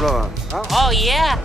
run, huh? Oh, yeah.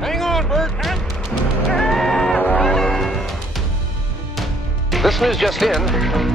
Hang on, Bert. This news just in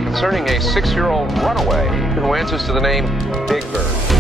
concerning a 6-year-old runaway who answers to the name Big Bird.